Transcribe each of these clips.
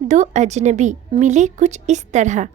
दो अजनबी मिले कुछ इस तरह।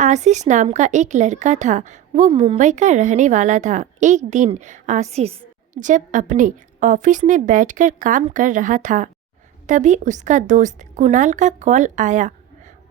आशीष नाम का एक लड़का था। वो मुंबई का रहने वाला था। एक दिन आशीष जब अपने ऑफिस में बैठकर काम कर रहा था, तभी उसका दोस्त कुणाल का कॉल आया।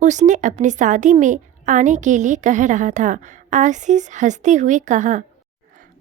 उसने अपनी शादी में आने के लिए कह रहा था। आशीष हंसते हुए कहा,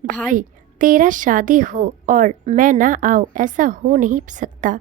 भाई तेरा शादी हो और मैं ना आऊँ ऐसा हो नहीं सकता।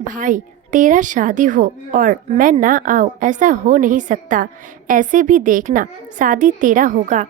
भाई तेरा शादी हो और मैं ना आऊँ ऐसा हो नहीं सकता। ऐसे भी देखना, शादी तेरा होगा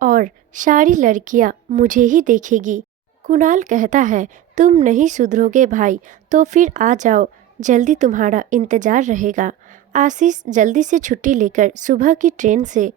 और सारी लड़कियाँ मुझे ही देखेगी। कुणाल कहता है, तुम नहीं सुधरोगे भाई, तो फिर आ जाओ, जल्दी तुम्हारा इंतज़ार रहेगा। आशीष जल्दी से छुट्टी लेकर सुबह की ट्रेन से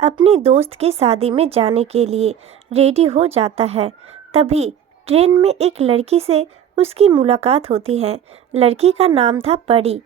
अपने दोस्त के शादी में जाने के लिए रेडी हो जाता है। तभी ट्रेन में एक लड़की से उसकी मुलाकात होती है। लड़की का नाम था परी।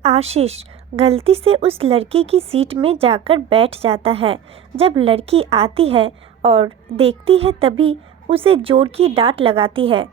आशीष गलती से उस लड़की की सीट में जाकर बैठ जाता है। जब लड़की आती है और देखती है, तभी उसे जोर की डांट लगाती है।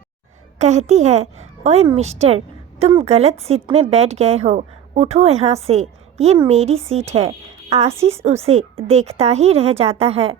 कहती है, ओए मिस्टर, तुम गलत सीट में बैठ गए हो, उठो यहाँ से, ये मेरी सीट है। आशीष उसे देखता ही रह जाता है।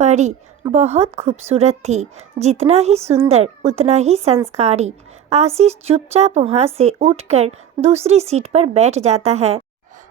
परी बहुत खूबसूरत थी, जितना ही सुंदर उतना ही संस्कारी। आशीष चुपचाप वहाँ से उठकर दूसरी सीट पर बैठ जाता है।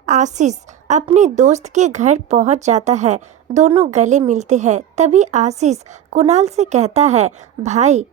आशीष अपने दोस्त के घर पहुँच जाता है। दोनों गले मिलते हैं। तभी आशीष कुणाल से कहता है, भाई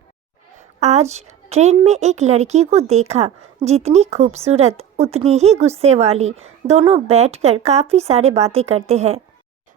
आज ट्रेन में एक लड़की को देखा, जितनी खूबसूरत उतनी ही गुस्से वाली। दोनों बैठकर काफ़ी सारे बातें करते हैं।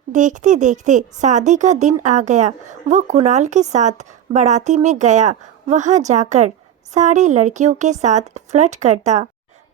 देखते देखते शादी का दिन आ गया। वो कुणाल के साथ बाराती में गया। वहाँ जाकर सारी लड़कियों के साथ फ्लर्ट करता।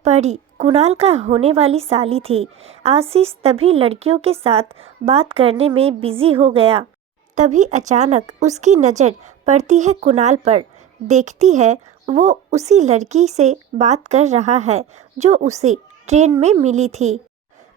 परी कुणाल का होने वाली साली थी। आशीष तभी लड़कियों के साथ बात करने में बिजी हो गया। तभी अचानक उसकी नज़र पड़ती है कुणाल पर। देखती है, वो उसी लड़की से बात कर रहा है जो उसे ट्रेन में मिली थी।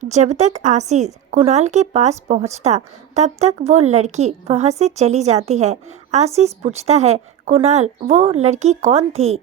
जब तक आशीष कुणाल के पास पहुंचता, तब तक वो लड़की वहां से चली जाती है। आशीष पूछता है, कुणाल वो लड़की कौन थी?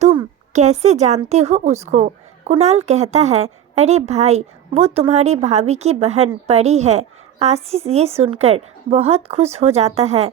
तुम कैसे जानते हो उसको? कुणाल कहता है, अरे भाई, वो तुम्हारी भाभी की बहन परी है। आशीष ये सुनकर बहुत खुश हो जाता है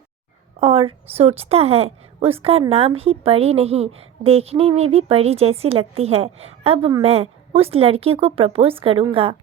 और सोचता है, उसका नाम ही परी नहीं, देखने में भी परी जैसी लगती है। अब मैं उस लड़की को प्रपोज करूँगा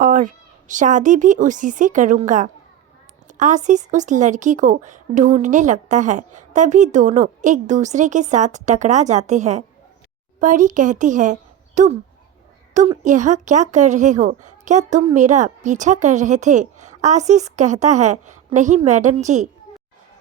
और शादी भी उसी से करूँगा। आशीष उस लड़की को ढूंढने लगता है। तभी दोनों एक दूसरे के साथ टकरा जाते हैं। परी कहती है, तुम यहाँ क्या कर रहे हो? क्या तुम मेरा पीछा कर रहे थे? आशीष कहता है, नहीं मैडम जी,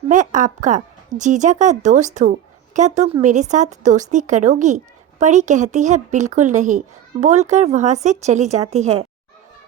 मैं आपका जीजा का दोस्त हूँ। क्या तुम मेरे साथ दोस्ती करोगी? परी कहती है, बिल्कुल नहीं, बोलकर वहाँ से चली जाती है।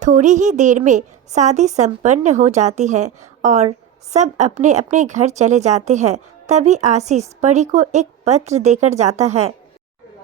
थोड़ी ही देर में शादी संपन्न हो जाती है और सब अपने अपने घर चले जाते हैं। तभी आशीष परी को एक पत्र देकर जाता है।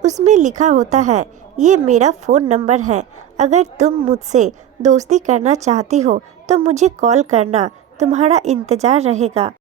उसमें लिखा होता है, ये मेरा फ़ोन नंबर है, अगर तुम मुझसे दोस्ती करना चाहती हो तो मुझे कॉल करना, तुम्हारा इंतज़ार रहेगा।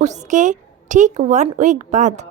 उसके ठीक 1 वीक बाद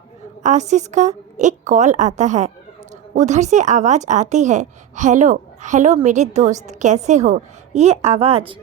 आशीष का एक कॉल आता है। उधर से आवाज़ आती है, हेलो हेलो मेरे दोस्त, कैसे हो? ये आवाज़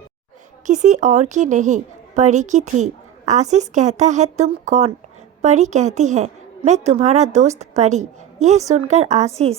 किसी और की नहीं, परी की थी। आशीष कहता है, तुम कौन? परी कहती है, मैं तुम्हारा दोस्त परी। यह सुनकर आशीष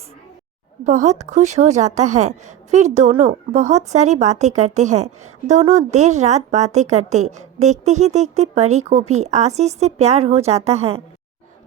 बहुत खुश हो जाता है। फिर दोनों बहुत सारी बातें करते हैं। दोनों देर रात बातें करते, देखते ही देखते परी को भी आशीष से प्यार हो जाता है।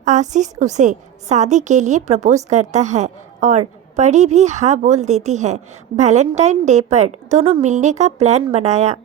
आशीष उसे शादी के लिए प्रपोज करता है और परी भी हाँ बोल देती है। वैलेंटाइन डे पर दोनों मिलने का प्लान बनाया।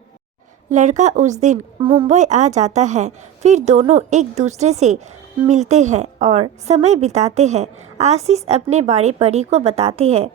लड़का उस दिन मुंबई आ जाता है। फिर दोनों एक दूसरे से मिलते हैं और समय बिताते हैं। आशीष अपने बारे परी को बताती है,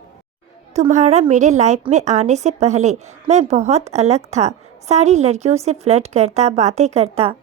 तुम्हारा मेरे लाइफ में आने से पहले मैं बहुत अलग था। सारी लड़कियों से फ्लर्ट करता, बातें करता,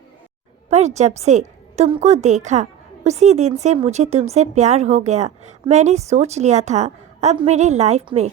पर जब से तुमको देखा, उसी दिन से मुझे तुमसे प्यार हो गया। मैंने सोच लिया था, अब मेरे लाइफ में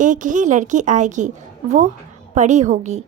एक ही लड़की आएगी, वो परी होगी।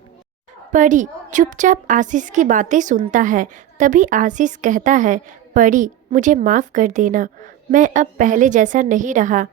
परी चुपचाप आशीष की बातें सुनता है। तभी आशीष कहता है, परी मुझे माफ़ कर देना, मैं अब पहले जैसा नहीं रहा।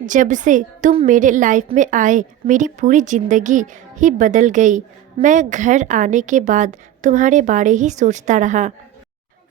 जब से तुम मेरे लाइफ में आए मेरी पूरी ज़िंदगी ही बदल गई। मैं घर आने के बाद तुम्हारे बारे ही सोचता रहा।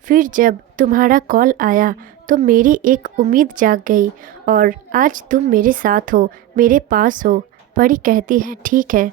फिर जब तुम्हारा कॉल आया तो मेरी एक उम्मीद जाग गई और आज तुम मेरे साथ हो, मेरे पास हो। परी कहती है ठीक है।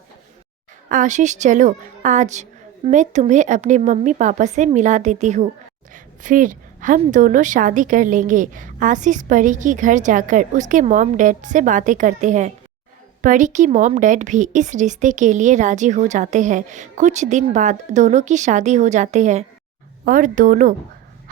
आशीष चलो आज मैं तुम्हें अपने मम्मी पापा से मिला देती हूँ, फिर हम दोनों शादी कर लेंगे। आशीष परी की घर जाकर उसके मॉम डैड से बातें करते हैं। परी की मॉम डैड भी इस रिश्ते के लिए राजी हो जाते हैं। कुछ दिन बाद दोनों की शादी हो जाते हैं और दोनों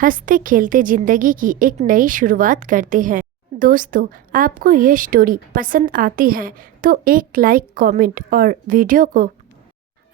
हंसते खेलते ज़िंदगी की एक नई शुरुआत करते हैं। दोस्तों, आपको ये स्टोरी पसंद आती है तो एक लाइक, कमेंट और वीडियो को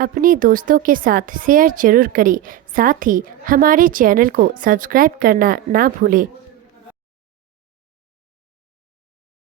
अपने दोस्तों के साथ शेयर जरूर करें। साथ ही हमारे चैनल को सब्सक्राइब करना ना भूलें।